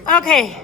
Okay,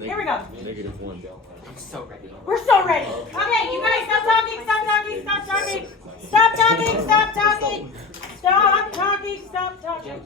here we go. -1. I'm so ready. We're so ready. Okay, you guys, stop talking, stop talking, stop talking. Stop talking, stop talking. Stop talking, stop talking.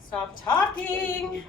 Stop talking.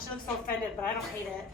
She looks so offended, but I don't hate it.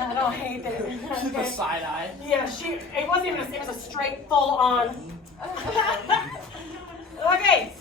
I don't hate it. The side eye. Yeah, it wasn't even it was a straight full on. Okay.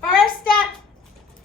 First step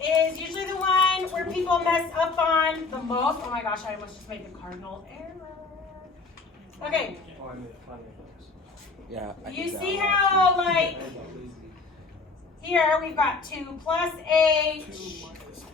is usually the one where people mess up on the most. Oh my gosh, I almost just made the cardinal error. Okay. Yeah. You see how, like, here we've got 2 plus h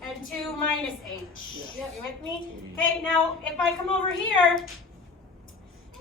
and 2 minus h. You with me? Okay, now if I come over here,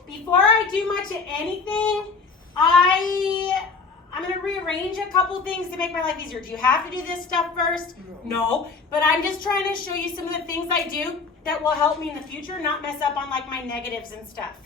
before I do much of anything, I'm going to rearrange a couple things to make my life easier. Do you have to do this stuff first? No, but I'm just trying to show you some of the things I do that will help me in the future, not mess up on like my negatives and stuff.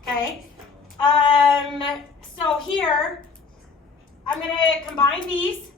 Okay? So here, I'm going to combine these,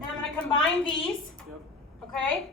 and I'm going to combine these, okay?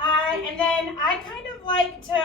And then I kind of like to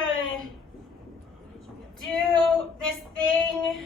do this thing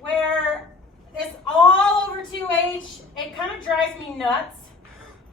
where it's all over 2h, it kind of drives me nuts,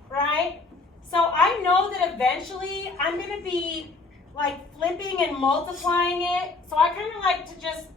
right? So I know that eventually I'm going to be like flipping and multiplying it. So I kind of like to just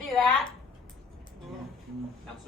do that.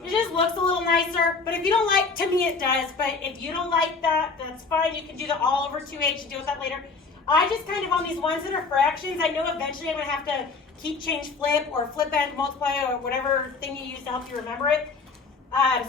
It just looks a little nicer, but if you don't like, to me it does, but if you don't like that, that's fine. You can do the all over 2h and deal with that later. I just kind of, on these ones that are fractions, I know eventually I'm going to have to keep, change, flip, or flip and multiply, or whatever thing you use to help you remember it.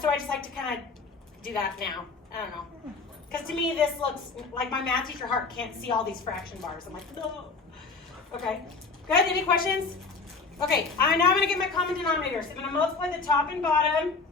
So I just like to kind of do that now. I don't know. Because to me, this looks like my math teacher heart can't see all these fraction bars. I'm like, no. Okay. Good. Any questions? Okay. Now I'm going to get my common denominators. I'm going to multiply the top and bottom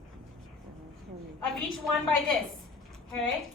of each one by this. Okay.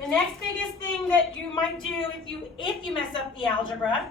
The next biggest thing that you might do if you mess up the algebra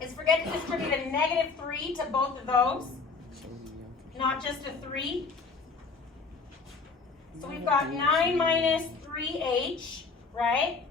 is forget to distribute a -3 to both of those, not just a 3. So we've got 9 minus 3h, right?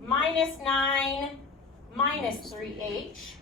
Minus 9 minus 3h.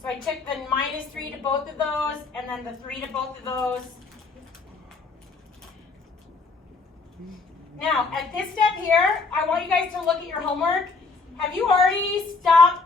So I took the -3 to both of those, and then the 3 to both of those. Now, at this step here, I want you guys to look at your homework. Have you already stopped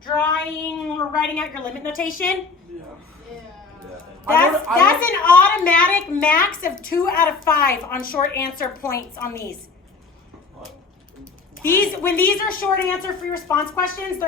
drawing or writing out your limit notation? Yeah. That's an automatic max of 2 out of 5 on short answer points on these. When these are short answer free response questions, they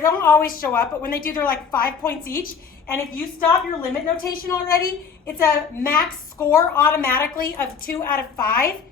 don't always show up, but when they do, they're like 5 points each. And if you stop your limit notation already, it's a max score automatically of 2 out of 5.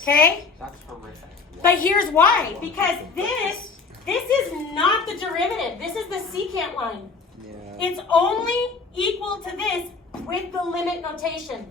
Okay? That's horrific. But here's why. Because this is not the derivative. This is the secant line. Yeah. It's only equal to this with the limit notation.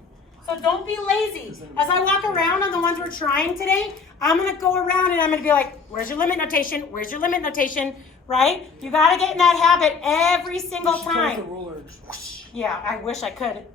So don't be lazy. As I walk around on the ones we're trying today, I'm going to go around and I'm going to be like, where's your limit notation? Where's your limit notation? Right? You got to get in that habit every single time. Yeah, I wish I could.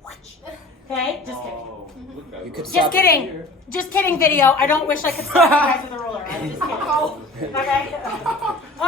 Okay? Just kidding. Just kidding. Just kidding, video. I don't wish I could stop you guys with a ruler. I'm just kidding. Okay?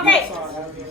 Okay.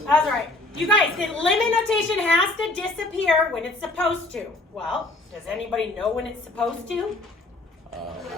That's all right. You guys, the limit notation has to disappear when it's supposed to. Well, does anybody know when it's supposed to?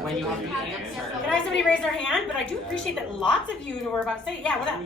When you have the answer. Can I have somebody raise their hand? But I do appreciate that lots of you were about to say, yeah, what up?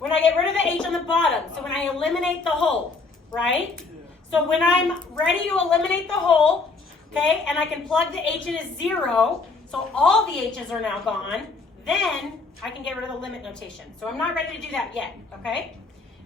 When I get rid of the h on the bottom. So when I eliminate the whole, right? So when I'm ready to eliminate the whole, okay, and I can plug the h in as 0, so all the h's are now gone, then I can get rid of the limit notation. So I'm not ready to do that yet, okay?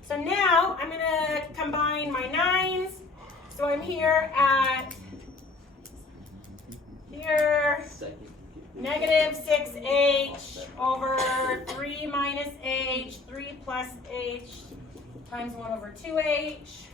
So now I'm going to combine my 9s. So I'm here at -6h over 3 minus h, 3 plus h times 1 over 2h.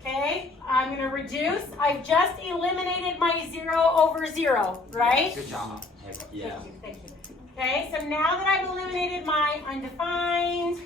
Okay, I'm going to reduce. I've just eliminated my 0 over 0, right? Good job. Yeah. Thank you. Okay, so now that I've eliminated my undefined,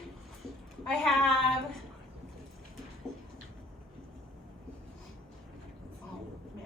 I have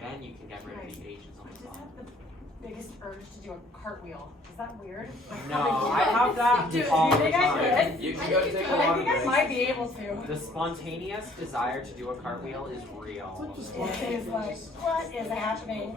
Then you can get rid of the h's on the side. biggest urge to do a cartwheel. Is that weird? No, I have that Do you all the think I time. could? You I can go think you take a could. I walk. think I might be able to. The spontaneous desire to do a cartwheel is real. It is like, what is happening?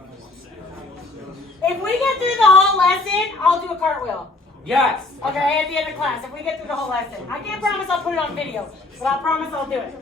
If we get through the whole lesson, I'll do a cartwheel. Yes! Okay, at the end of class, if we get through the whole lesson. I can't promise I'll put it on video, but I'll promise I'll do it.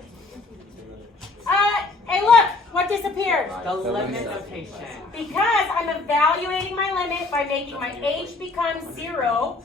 Hey look, what disappeared? The limit notation. Because I'm evaluating my limit by making my h become 0,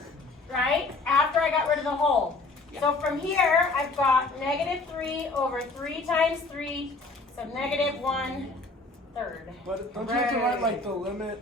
right, after I got rid of the whole. So from here, I've got negative 3 over 3 times 3, so negative 1/3. But don't you have to write like the limit?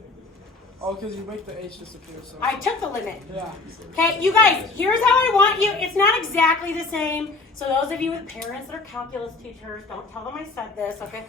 Oh, because you make the h disappear. So. I took the limit. Yeah. Okay, you guys, here's how I want you. It's not exactly the same. So those of you with parents that are calculus teachers, don't tell them I said this, okay?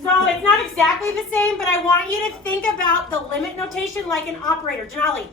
So it's not exactly the same, but I want you to think about the limit notation like an operator. Janali.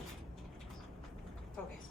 Focus.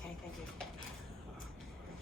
Okay, thank you.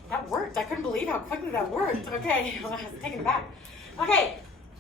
That worked. I couldn't believe how quickly that worked. Okay, well, I was taken aback. Okay,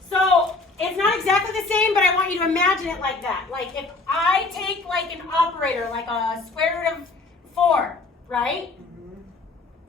so it's not exactly the same, but I want you to imagine it like that. Like if I take like an operator, like a square root of 4, right?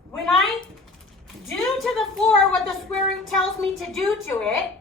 When I do to the 4 what the square root tells me to do to it,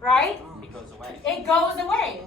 right? It goes away. It goes away.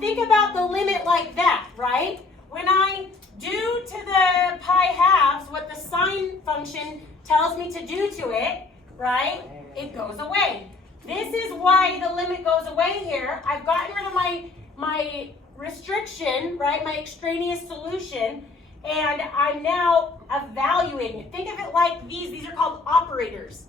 Think about the limit like that, right? When I do to the pi halves what the sine function tells me to do to it, right? It goes away. This is why the limit goes away here. I've gotten rid of my restriction, right? My extraneous solution. And I'm now evaluating it. Think of it like these. These are called operators,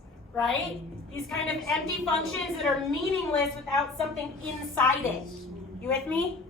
right? These kind of empty functions that are meaningless without something inside it. You with me?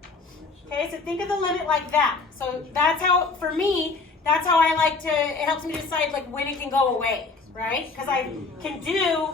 Okay, so think of the limit like that. So that's how, for me, that's how I like to, it helps me decide like when it can go away, right? Because I can do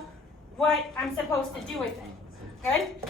what I'm supposed to do with it. Good?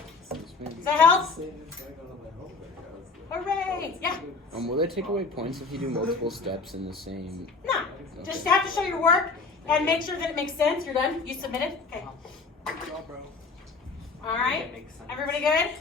Does that help? Hooray! Yeah. Will they take away points if you do multiple steps in the same? No. Just have to show your work and make sure that it makes sense. You're done? You submitted? Okay. Good job, bro. All right. It makes sense. Everybody good?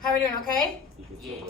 How are we doing? Okay? Yeah.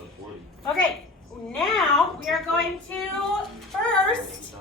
Okay. Now we are going to first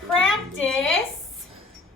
practice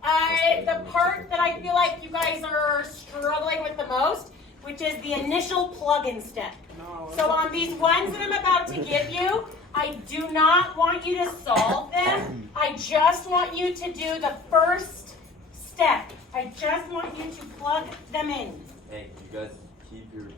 the part that I feel like you guys are struggling with the most, which is the initial plug-in step. No. So on these ones that I'm about to give you, I do not want you to solve them. I just want you to do the first step. I just want you to plug them in. Hey, you guys keep your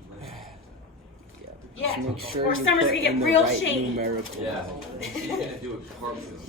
Yeah. Just make sure Or you Summer's put gonna get in the real right shady. numerical. Yeah. She's gonna do a cartwheel.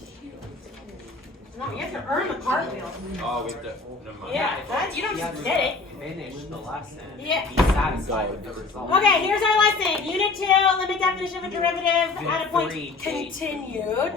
No, you have to earn the cartwheel. Oh, we have to. Never mind. Yeah, that, you don't just get it. Finish the lesson. Yeah. Be satisfied with the result. Okay, here's our lesson. Unit 2, limit definition of a derivative at a point Unit 3, continued.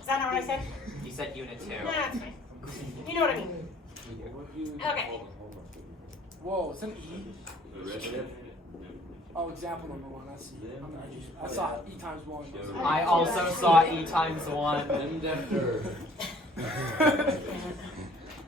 Is that not what I said? You said unit 2. No, that's fine. You know what I mean. Okay. Whoa, it's an E. Derivative. Oh, example number 1. That's E. I saw E times 1. I also saw E times 1.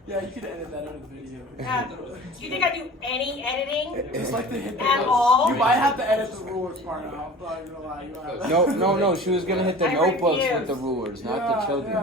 Yeah, you could edit that out of the video. Do you think I do any editing Just like the hit at all? You might have to edit the rulers part out. I'm not gonna lie. You might have to. No. She was gonna hit the I notebooks refuse. with the rulers, not the children.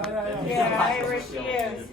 Yeah, I refuse.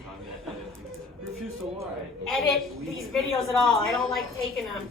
Refuse to what? Edit these videos at all. I don't like taking them.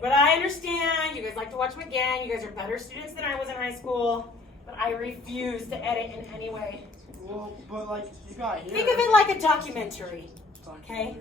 But I understand. You guys like to watch them again. You guys are better students than I was in high school. But I refuse to edit in any way. Well, but like you got here. Think of it like a documentary. Okay?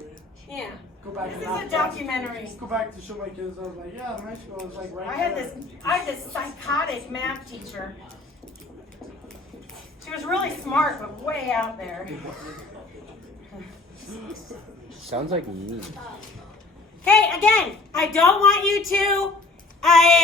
Yeah. Go back This to is math a class. documentary. Go back to show my kids. I was like, yeah, in high school I was like right I had there. this psychotic math teacher. She was really smart, but way out there. Sounds like me. Okay, again, I don't want you to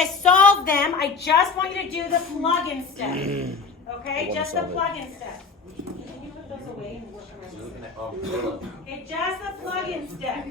solve them. I just want you to do the plug-in step. Okay, I just the wanna solve it. plug-in step. Can you put those away and work around this? Oh, Okay, just the plug-in step.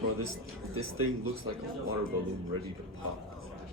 Bro, this thing looks like a water balloon ready to pop.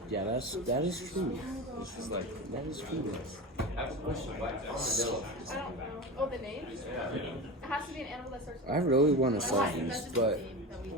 Yeah, that is true. It's just like That is true. I have a question. Why armadillo? I don't know. Oh, the name? It has to be an animal that starts with I really want to That's solve just these, the but name that we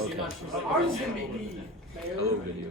okay. Ours is gonna be another video.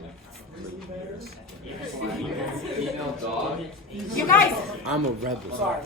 I'm a rebel. Sorry.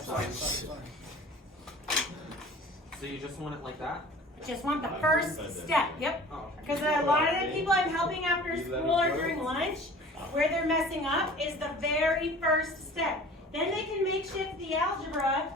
So you just want it like that? Just want the first step, yep. Oh. Because a lot of the people I'm helping after school or during lunch, where they're messing up is the very first step. Then they can makeshift the algebra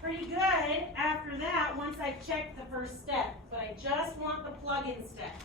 pretty good after that once I've checked the first step. But I just want the plug-in step.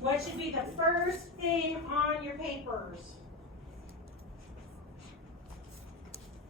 What should be the first thing on your papers?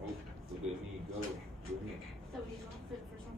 Oh, look at me go. Look at me. So what do you want for the first one?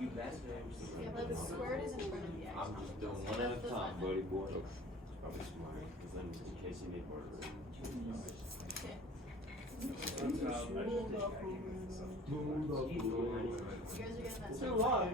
You bet. Yeah, but the squared is in front of the X. I'm just doing one at a time, buddy boy. Probably smart, because then in case you need more room. Okay. Too You guys are getting that so long.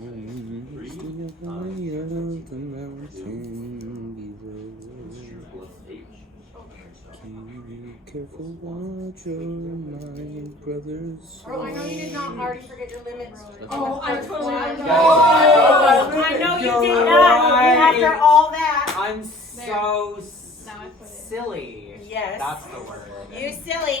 Careful, watch your mind, brothers. Oh, I know you did not already forget your limits. Oh, I totally Oh, I know you did not after all that. I'm so Now I put it. silly. Yes. That's the word. You silly.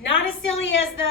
Not as silly as the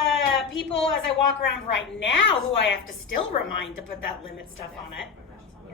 people as I walk around right now who I have to still remind to put that limit stuff on it.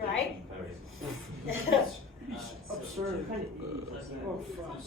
Right? Absurd. Oh, fuck.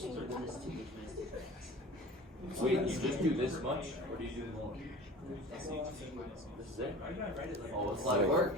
Wait, you just do this much, or do you do more? This is it? Oh, it's like work.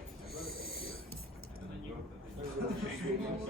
Tyson didn't know how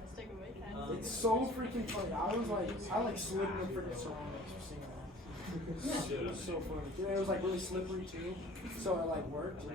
to stick away. It's so freaking funny. I like slid in the freaking ceramics for seeing that. It was so funny. Yeah, it was like really slippery too. So it like worked. It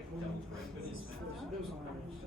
was hilarious.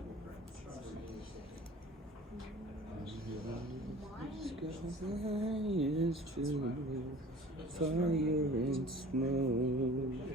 Sky is filled with fire and smoke.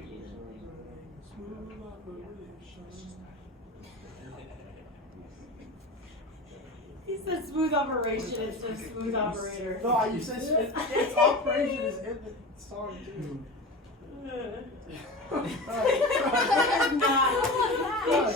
He said smooth operation instead of smooth operator. No, you said its operation is in the song too.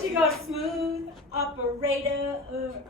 She goes smooth operator,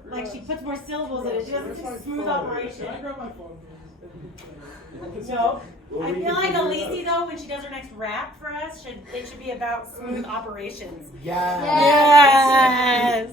like she puts more syllables in it. She doesn't say smooth operation. Can I grab my phone? No. I feel like Alicia though, when she does her next rap for us, it should be about smooth operations. Yes.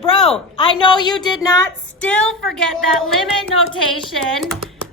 Bro, I know you did not still forget that limit notation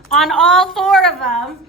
on all four of them.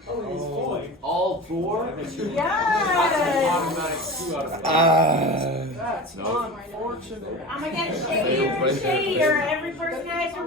All four? Yes. Automatic 2 out of 5. That's unfortunate. I'm gonna get shadier and shadier. Every person I have to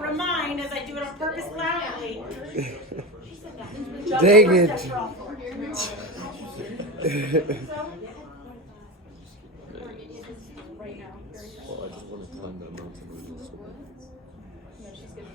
remind as I do it on purpose loudly. Dang it. Right now. Well, I just want to climb that mountain really so No, she's good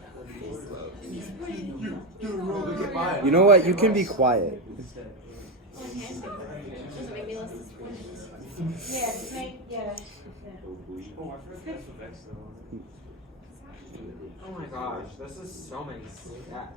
with that. You know what? You can be quiet. Does it make me less disappointed? Yeah. Oh my gosh, this is so many steps.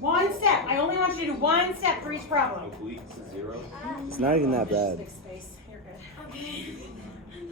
One step. I only want you to do one step for each problem. Obliques, 0. It's not even that bad. Big space. You're good.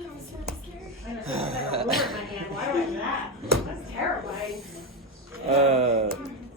I'm so scared. I know, it's like a ruler in my hand. Why do I do that? That's terrifying.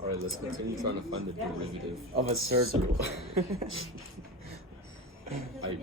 Alright, let's continue trying to find the derivative Of a circle. I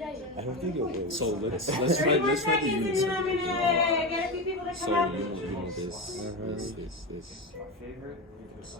don't think it will. So let's 30 try more let's try the seconds unit and then I'm circle. gonna get a few people to come So up. you know this.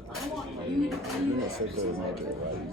I want you to Unit circle is not very wide.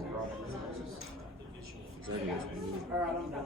Exactly what we need. Alright, I'm done.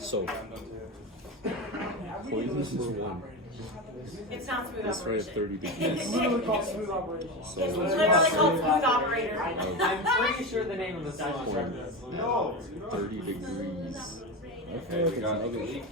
So point number 1. It's not smooth Let's try a operation. 30 degrees. It's literally called smooth operation. So It's literally called smooth operator. I'm pretty sure the name of the song is No. 30 degrees. Okay, we got oblique.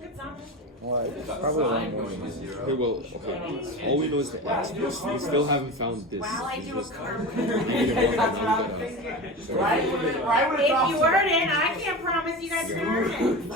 Good song. Well, it's probably Sine one going more. to 0. Okay, well, okay. All we know is the x. We still haven't found this. While I It's do a just- cartwheel. we need to walk around that. If you earn it, I can't promise you guys can earn it. And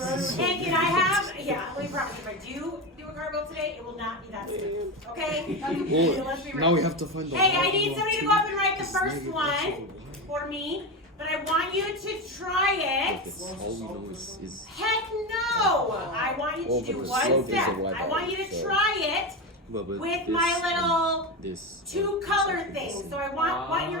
can I have, let me promise, if I do a cartwheel today, it will not be that soon. Okay? Well, Let's be now we real. have to find the Hey, I need one. somebody to go up and write the first one for me, but I want you to try it. That's all we know is Heck no! I want you Well, to do but the one slope step. isn't like I want you to that, so- try it But with this my and little this. two color thing. So I want what you're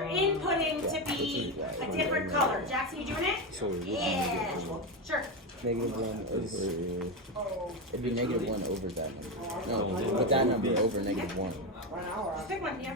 inputting to be a different color. Jackson, you doing it? So it would be Yeah. -1. Sure. -1 over. Oh, It'd be -1 over that number. No, put that number over -1. right now or Just pick one, yeah.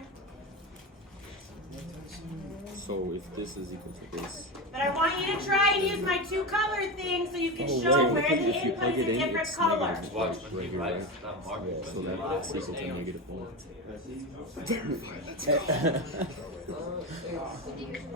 So if this is equal to this. But I want you to try and use my two color thing so you can Oh, show wait, where the if you input plug is it a in, different it's color. negative. Watch, Right here, right? not marking. So that's equal to -1.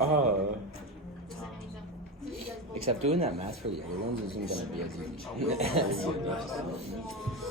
Oh. Except doing that math for the other ones isn't gonna be as easy.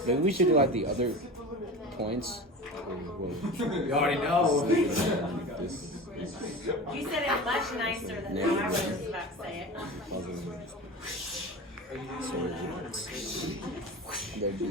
Maybe we should do like the other points. You already know. This You said it much nicer than how I was about to say it. There'd be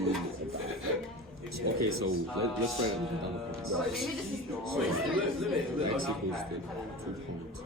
Okay, so let's write it down. So x equals to 2 points.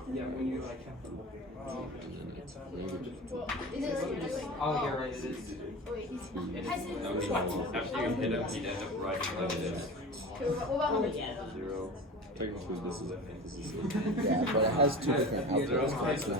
Oh, you're right. It is. After you hit up, you'd end up writing like this. Zero. Technically, this is yeah, but it has two different outputs. So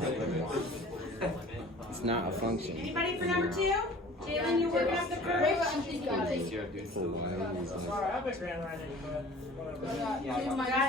it's not a function. Anybody for number two? Jalen, you're working up the courage? for y is like Sorry, I've been grand writing, but whatever. Got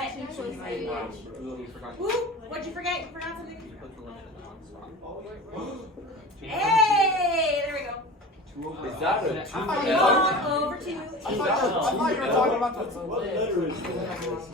it. Woo! What'd you forget? You forgot something? Hey! There we go. Is that a All over to I thought you were talking about the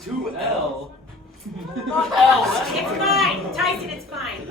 two L? It's fine. Tyson, it's fine.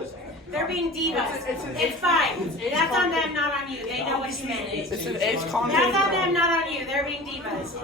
They're being divas. It's fine. That's on them, not on you. They know what you meant. It's an H That's on them, not on you. They're being divas.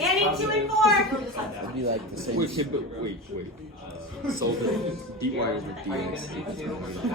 Annie, 2 and 4. It'd be like the same. wait. So the dy over dx.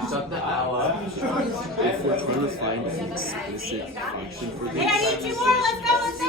Shut the L up. If we're trying to find an explicit function for Hey, I this, need 2 more. Let's go. Let's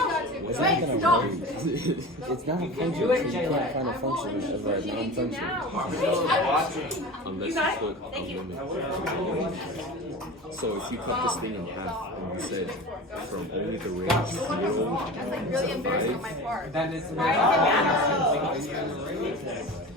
go. It's not gonna work. It's not a function. So you can't find a function of a non-function. unless You got it? put a Thank you. limit. So if you cut this thing in half and you said from only the range 0 That's like really embarrassing on my part. Then it's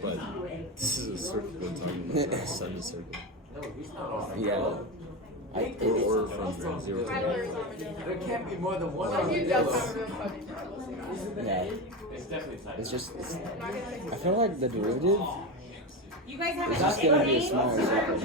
but this is a circle we're talking about, a semicircle. Yeah. Or from 0 to 1. There can't be more than one What if you armadillo. just have a real funny Yeah. It's just. I feel like the derivative. You guys have It's a just gonna be a name? small circle.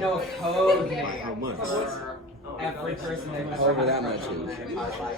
no code How much? for every person that However that much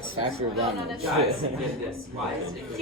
is. Factor of that much. Do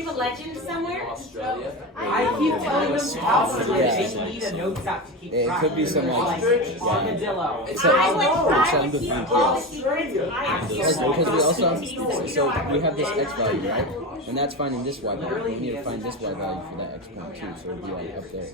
you have a legend somewhere? Australia. I keep telling them constantly Yeah. they need a notes app to keep It track. could be some like. Armadillo. I would Some keep different all the kids. secrets. I am Because we also have, so so we have this x value, right? And that's finding this y value. We need to find this y value for that x point too, so it'd be like up there.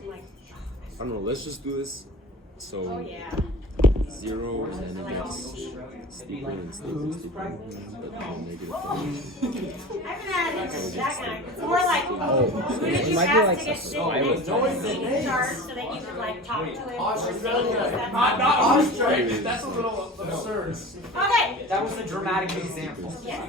I don't know, let's just do this. Oh So yeah. 0 and then it gets steeper and steeper and steeper. But negative 1. I haven't had that kind of. It's more like who did it you might be ask like to get a sit next to the seat chart so that you could like talk to him? Not Australia. That's a little absurd. Okay. That was a dramatic example. Yes.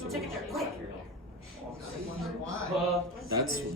Took a jerk. Quick. That's one.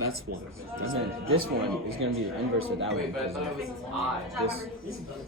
That's And then this one is gonna be the inverse of that one. But I thought it was I.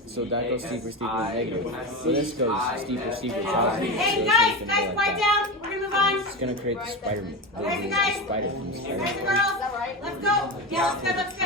So that goes steeper, steeper, negative. So this goes steeper, steeper, positive. Hey So it's guys, gonna guys, go like quiet that. down. We're gonna move on. It's gonna create the spider. The spider from the Guys spider. and girls, let's go. Yeah, let's go. Let's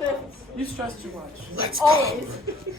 go. You stress too much.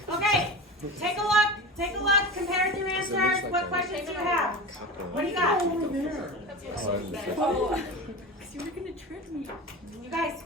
Okay. Take a look. Take a look. Compare your answers. What questions do you have? What do you got? You're gonna trip me. You guys.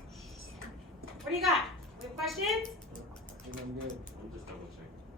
What do you got? We have questions?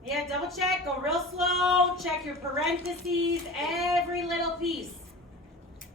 Yeah, double check. Go real slow. Check your parentheses. Every little piece.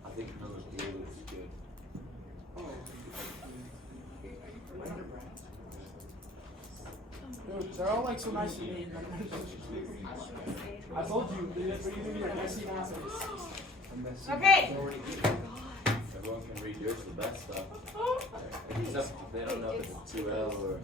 I think number 3 was good. Dude, they're all like so nice to me. I told you, that's what you do your messy answers. Okay. Everyone can read yours the best stuff. Except they don't know if it's 2L or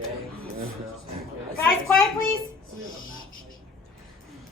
2K. Guys, quiet please.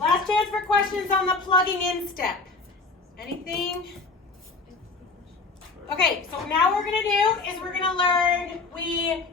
Last chance for questions on the plugging in step. Anything? Okay, so now what we're gonna do is we're gonna learn, we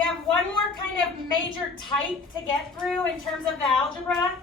have one more kind of major type to get through in terms of the algebra.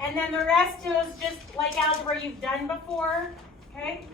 And then the rest is just like algebra you've done before, okay?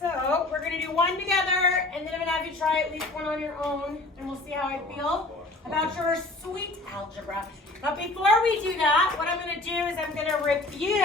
So we're gonna do one together, and then I'm gonna have you try at least one on your own, and we'll see how I feel about your sweet algebra. But before we do that, what I'm gonna do is I'm gonna review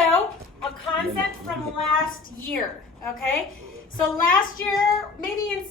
a concept from last year, okay? So last year, maybe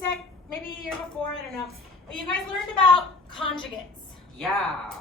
maybe a year before, I don't know, but you guys learned about conjugates. Yeah.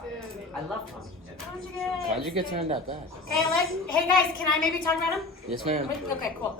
I love conjugates. Conjugates. Conjugates aren't that bad. Hey guys, can I maybe talk about them? Yes, ma'am. Okay, cool.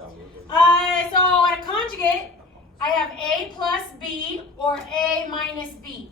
So at a conjugate, I have A plus B or A minus B.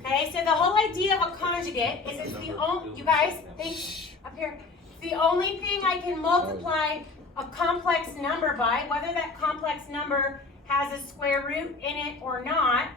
Okay, so the whole idea of a conjugate is it's the only, you guys, think up here, the only thing I can multiply a complex number by, whether that complex number has a square root in it or not,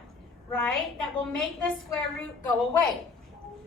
right, that will make the square root go away.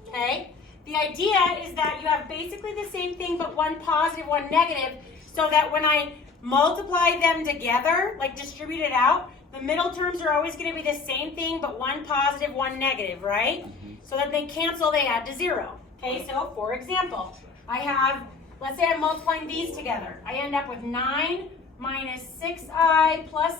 Okay? The idea is that you have basically the same thing but one positive, one negative, so that when I multiply them together, like distribute it out, the middle terms are always going to be the same thing but one positive, one negative, right? So that they cancel, they add to 0. Okay, so for example, I have, let's say I'm multiplying these together. I end up with 9 minus 6i plus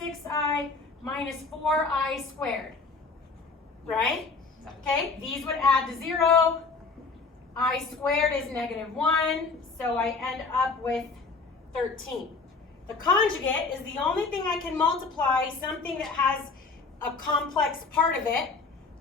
6i minus 4i squared, right? Okay, these would add to 0. I squared is -1, so I end up with 13. The conjugate is the only thing I can multiply something that has a complex part of it,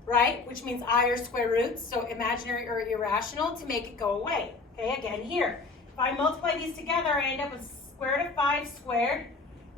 right? Which means I are square roots, so imaginary or irrational, to make it go away. Okay, again here. If I multiply these together, I end up with square root of 5 squared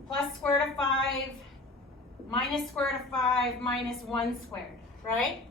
plus square root of 5 minus square root of 5 minus 1 squared, right?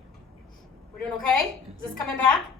We're doing okay? Is this coming back?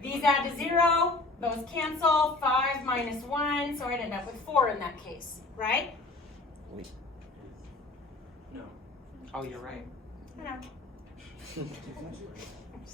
These add to 0, those cancel, 5 minus 1, so I'd end up with 4 in that case, right? No. Oh, you're right. I know.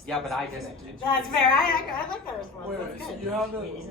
Yeah, but I didn't. That's fair. I like that response. Wait, That's so good. you have the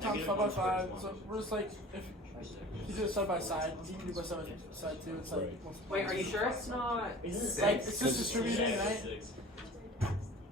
times side by side. So we're just like, if you do it side by side, you can do by side by side too. It's like, Wait, are you sure it's not it's like it's just distributing, right?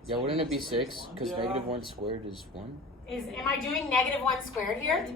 Yeah, wouldn't it be 6? Because Yeah. -1 squared is 1. Am I doing -1 squared here?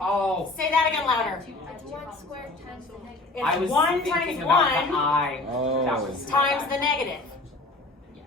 Oh, Say that again louder. It's 1 squared times the negative. It's I was 1 thinking times about 1 the I. Oh. That was times the negative. Yes.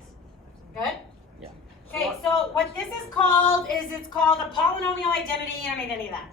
Good? Yeah. Okay, so what this is called is it's called a polynomial identity. You don't need any of that.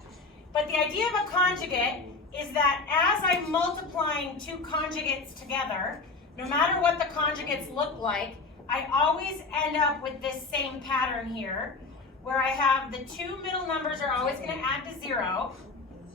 But the idea of a conjugate is that as I'm multiplying two conjugates together, no matter what the conjugates look like, I always end up with this same pattern here, where I have the two middle numbers are always going to add to 0,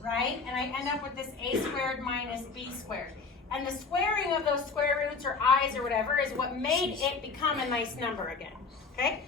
right? And I end up with this a squared minus b squared. And the squaring of those square roots or i's or whatever is what made it become a nice number again, okay?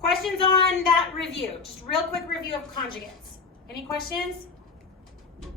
Questions on that review? Just real quick review of conjugates. Any questions?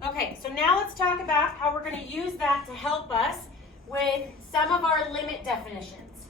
Okay, so now let's talk about how we're going to use that to help us with some of our limit definitions.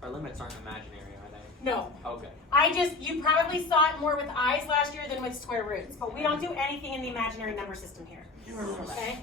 Our limits aren't imaginary, are they? No, Okay. you probably saw it more with i's last year than with square roots, but we don't do anything in the imaginary number system here. Okay?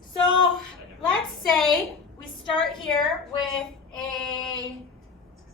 So let's say we start here with a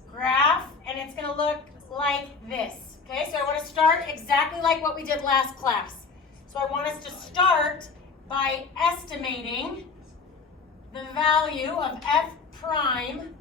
graph and it's going to look like this. Okay, so I want to start exactly like what we did last class. So I want us to start by estimating the value of f prime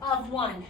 of 1.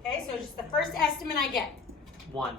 Okay, so just the first estimate I get. 1.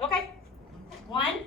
Okay, 1,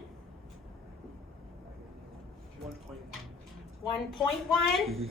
1.1. 1.1.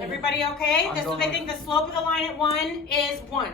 Everybody okay? This is, I think the slope of the line at 1 is 1.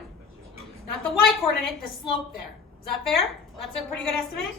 Not the y-coordinate, the slope there. Is that fair? That's a pretty good estimate?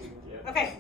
Okay,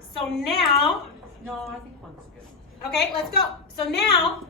so now, No, I think 1's good. okay, let's go. So now,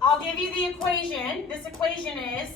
I'll give you the equation. This equation is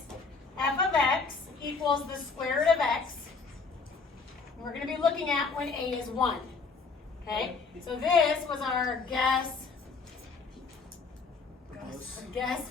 f of x equals the square root of x. We're going to be looking at when a is 1. Okay, so this was our guess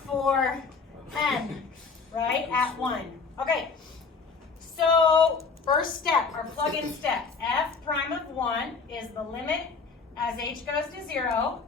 for n, right, at 1. Okay, So, first step, our plug-in step, f prime of 1 is the limit as h goes to 0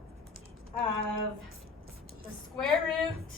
of the square root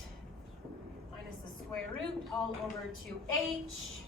minus the square root all over 2h.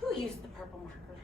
Who used the purple marker?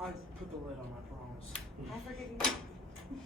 I put the lid on, I promise. I forgive you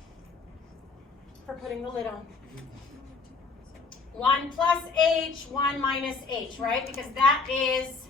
for putting the lid on. 1 plus h, 1 minus h, right? Because that is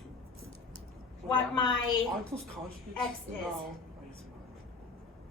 what my, Aren't those conjugates? X is. No, I guess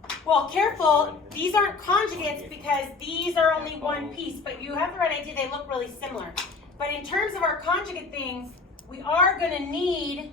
not. well, careful, these aren't conjugates because these are only one piece, but you have the right idea, they look really similar. But in terms of our conjugate thing, we are gonna need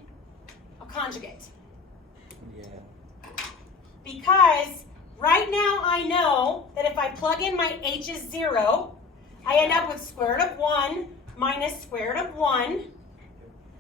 a conjugate. Yeah. Because right now I know that if I plug in my h is 0, I end up with square root of 1 minus square root of 1.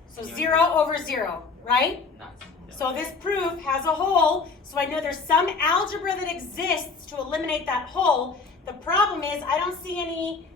So 0 over 0, right? Nice. So this proof has a hole, so I know there's some algebra that exists to eliminate that hole. The problem is I don't see any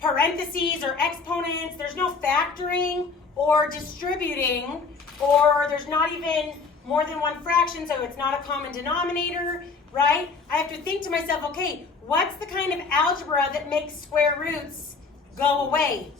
parentheses or exponents. There's no factoring or distributing, or there's not even more than one fraction, so it's not a common denominator, right? I have to think to myself, okay, what's the kind of algebra that makes square roots go away?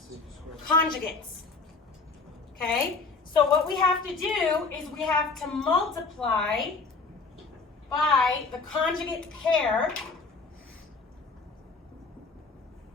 Conjugates. Okay? So what we have to do is we have to multiply by the conjugate pair.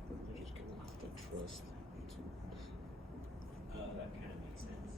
You're just gonna have to trust. That kind of makes sense.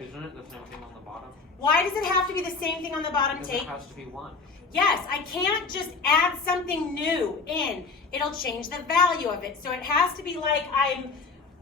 Isn't it the same thing on the bottom? Why does it have to be the same thing on the bottom, Because Tate? it has to be 1. Yes, I can't just add something new in. It'll change the value of it. So it has to be like I'm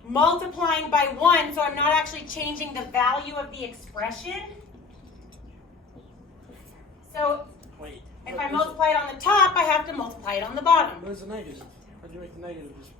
multiplying by 1, so I'm not actually changing the value of the expression. So Wait. if I multiply it on the top, I have to multiply it on the bottom. Where's the negative? How'd you make the negative? Just...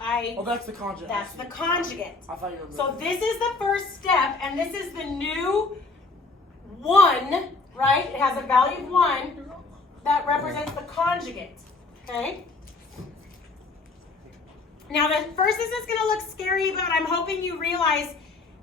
I Oh, that's the conjugate. that's the conjugate. I thought you were. So this is the first step, and this is the new 1, right? It has a value of 1 that represents the conjugate, okay? Now, at first this is going to look scary, but I'm hoping you realize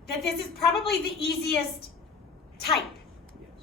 that this is probably the easiest type,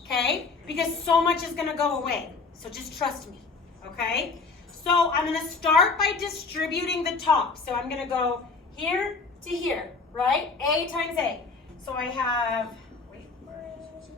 okay? Because so much is going to go away. So just trust me, okay? So I'm going to start by distributing the top. So I'm going to go here to here, right? A times A. So I have, wait for it,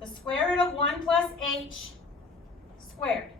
the square root of 1 plus h squared,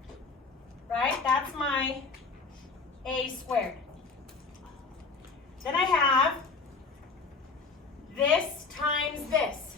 right? That's my a squared. Then I have this times this.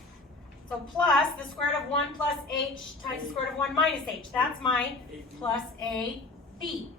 So plus the square root of 1 plus h times the square root of 1 minus h. That's my plus a b,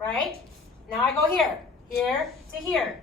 right? Now I go here to here.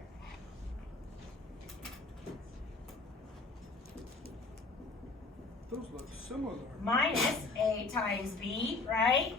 Those look similar. Minus a times b, right?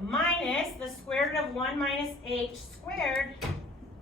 Minus the square root of 1 minus h squared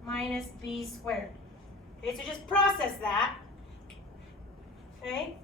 minus b squared. Okay, so just process that. Okay?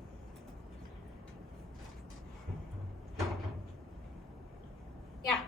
Yeah.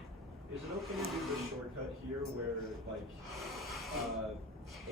Is it okay to do the shortcut here where like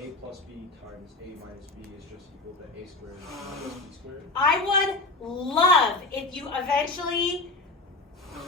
a plus b times a minus b is just equal to a squared minus b squared? I would love if you eventually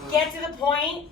get to the point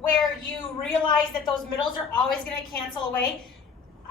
where you realize that those middles are always going to cancel away.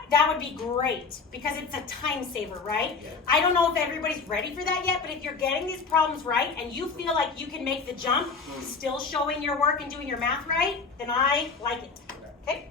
That would be great because it's a time saver, right? Yeah. I don't know if everybody's ready for that yet, but if you're getting these problems right and you feel like you can make the jump, still showing your work and doing your math right, then I like it. Okay?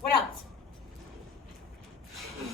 What else?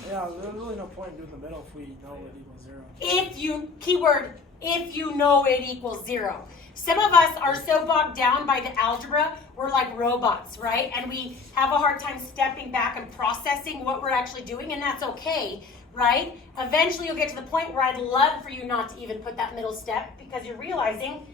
Yeah, there's really no point in doing the middle if we know it equals 0. If you, keyword, if you know it equals 0. Some of us are so bogged down by the algebra, we're like robots, right? And we have a hard time stepping back and processing what we're actually doing, and that's okay, right? Eventually you'll get to the point where I'd love for you not to even put that middle step because you're realizing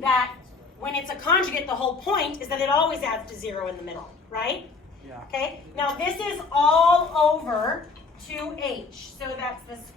that when it's a conjugate, the whole point is that it always adds to 0 in the middle, right? Yeah. Okay, now this is all over 2h, so that's this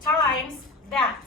times that.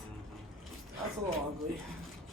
That's a little ugly.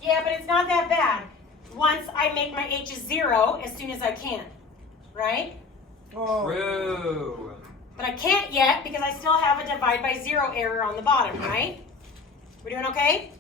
Yeah, but it's not that bad once I make my h's 0 as soon as I can, right? Oh. True. But I can't yet because I still have a divide by 0 error on the bottom, right? We're doing okay?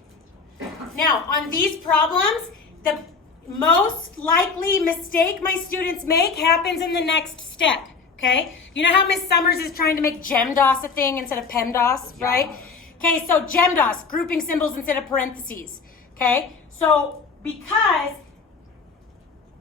Now, on these problems, the most likely mistake my students make happens in the next step, okay? You know how Miss Summers is trying to make GEMDOS a thing instead of PEMDAS, Yeah. right? Okay, so GEMDOS, grouping symbols instead of parentheses, okay? So, because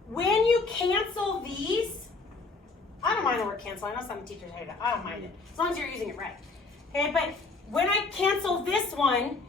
when you cancel these, I don't mind the word cancel. I know some teachers hate it. I don't mind it. As long as you're using it right. Okay, but when I cancel this one,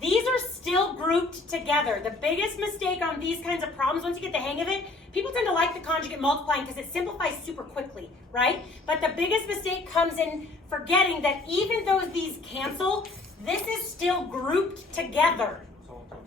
these are still grouped together. The biggest mistake on these kinds of problems, once you get the hang of it, people tend to like the conjugate multiplying because it simplifies super quickly, right? But the biggest mistake comes in forgetting that even though these cancel, this is still grouped together.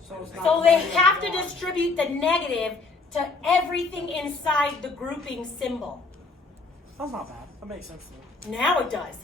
So they have to distribute the negative to everything inside the grouping symbol. That's not bad. That makes sense though. Now it does.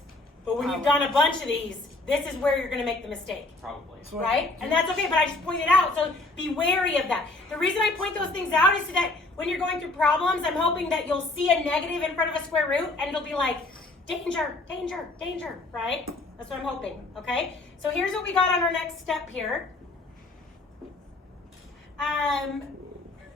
But when you've done a bunch of these, this is where you're going to make the mistake. Probably. So Right? And that's okay, but I just pointed out, so be wary of that. The reason I point those things out is so that when you're going through problems, I'm hoping that you'll see a negative in front of a square root and it'll be like, danger, danger, danger, right? That's what I'm hoping, okay? So here's what we got on our next step here.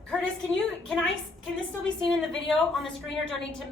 Curtis, can this still be seen in the video on the screen, or do I need to,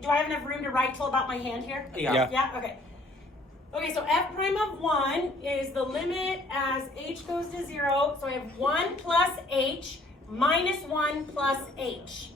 do I have enough room to write till about my hand here? Yeah. Yeah, okay. Okay, so f prime of 1 is the limit as h goes to 0. So I have 1 plus h minus 1 plus h.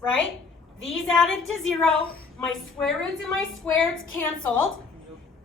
Right? These added to 0. My square roots and my squareds canceled.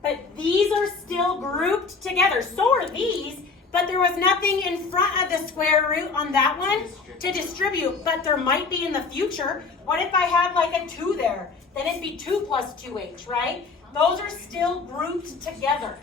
But these are still grouped together. So are these, but there was nothing in front of the square root on that one to distribute. But there might be in the future. What if I had like a 2 there? Then it'd be 2 plus 2h, right? Those are still grouped together,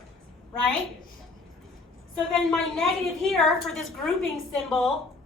right? So then my negative here for this grouping symbol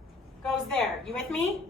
goes there. You with me?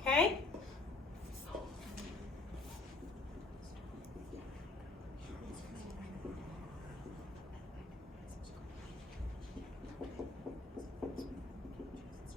Okay?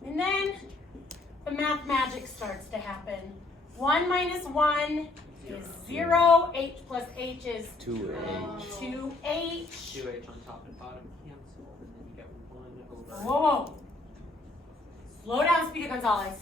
And then the math magic starts to happen. 1 minus 1 is 0. H plus h is 2h. 2h. 2h on top and bottom cancel, and then you get 1 over. Whoa. Slow down, Speedy Gonzalez.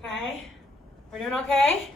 Okay? We're doing okay?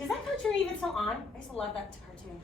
Is that cartoon even still on? I used to love that cartoon.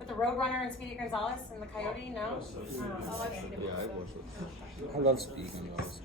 With the Roadrunner and Speedy Gonzalez and the Coyote? No? Oh, I've seen it Yeah, I before. watched it. I love speaking of those.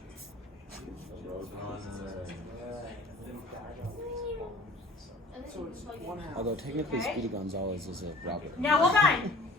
And then So you it's just, like, 1/2. Although technically Okay. Speedy Gonzalez is a robber. Now hold on.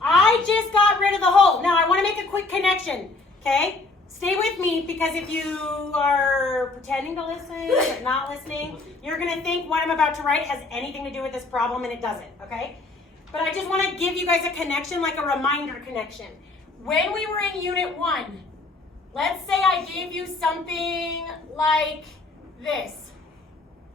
I just got rid of the hole. Now I want to make a quick connection. Okay? Stay with me, because if you are pretending to listen but not listening, you're going to think what I'm about to write has anything to do with this problem, and it doesn't. Okay? But I just want to give you guys a connection, like a reminder connection. When we were in Unit 1, let's say I gave you something like this.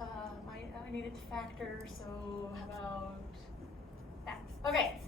I needed to factor, so how about that? Okay,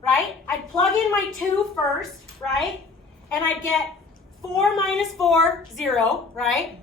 right? I'd plug in my 2 first, right? And I'd get 4 minus 4, 0, right?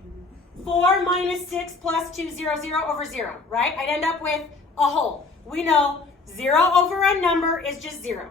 4 minus 6 plus 2, 0, 0 over 0, right? I'd end up with a hole. We know 0 over a number is just 0.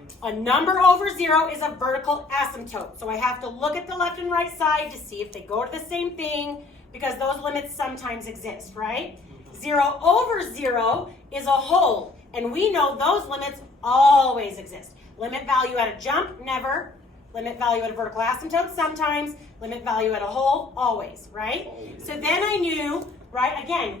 A number over 0 is a vertical asymptote. So I have to look at the left and right side to see if they go to the same thing, because those limits sometimes exist, right? 0 over 0 is a hole, and we know those limits always exist. Limit value at a jump, never. Limit value at a vertical asymptote, sometimes. Limit value at a hole, always, right? So then I knew, right, again,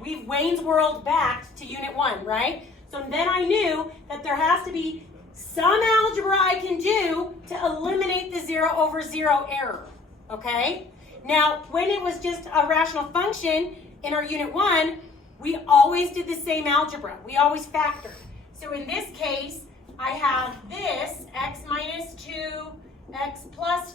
we've Wayne's World back to Unit 1, right? So then I knew that there has to be some algebra I can do to eliminate the 0 over 0 error, okay? Now, when it was just a rational function in our Unit 1, we always did the same algebra. We always factored. So in this case, I have this, x minus 2, x plus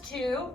2,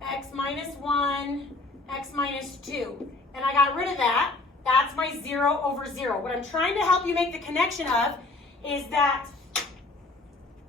x minus 1, x minus 2. And I got rid of that. That's my 0 over 0. What I'm trying to help you make the connection of is that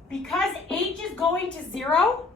because h is going to 0,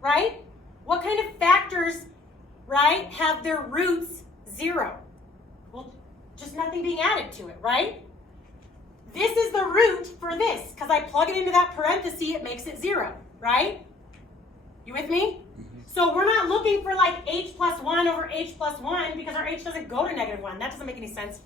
right? What kind of factors, right, have their roots 0. Well, just nothing being added to it, right? This is the root for this, because I plug it into that parenthesis, it makes it 0, right? You with me? So we're not looking for like h plus 1 over h plus 1 because our h doesn't go to -1. That doesn't make any sense.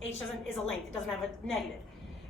H is a length. It doesn't have a negative,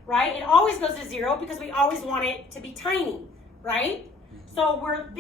right? It always goes to 0 because we always want it to be tiny, right? So but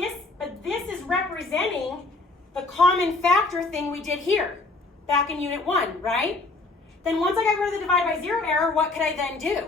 this is representing the common factor thing we did here back in unit 1, right? Then once I got rid of the divide by 0 error, what could I then do?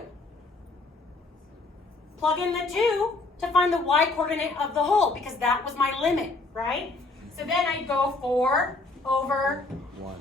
Plug in the 2 to find the y coordinate of the whole because that was my limit, right? So then I'd go 4 over 1.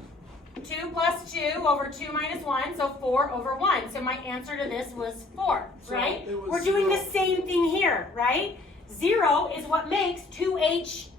2 plus 2 over 2 minus 1, so 4 over 1. So my answer to this was 4, So right? it was We're doing the 0. same thing here, right? 0 is what makes 2h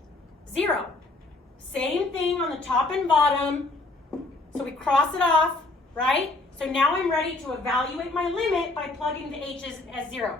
0. Same thing on the top and bottom. So we cross it off, right? So now I'm ready to evaluate my limit by plugging the h's as 0.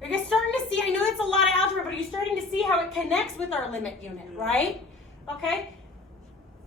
Are you guys starting to see? I know it's a lot of algebra, but are you starting to see how it connects with our limit unit, right? Okay?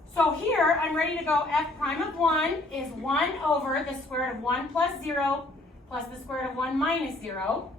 So here, I'm ready to go f prime of 1 is 1 over the square root of 1 plus 0 plus the square root of 1 minus 0.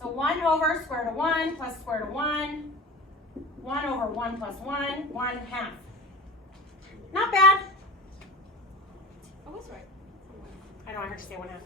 So 1 over square root of 1 plus square root of 1, 1 over 1 plus 1, 1/2. Not bad. I was right. I know, I heard you say 1/2.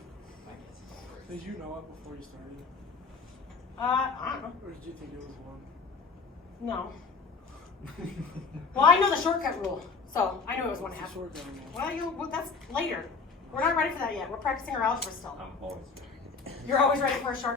Did you know it before you started? I don't know. Or did you think it was 1? No. Well, I know the shortcut rule, so I knew it was 1/2. It's a short game. Well, that's later. We're not ready for that yet. We're practicing our algebra still. I'm always. You're always ready for a shortcut.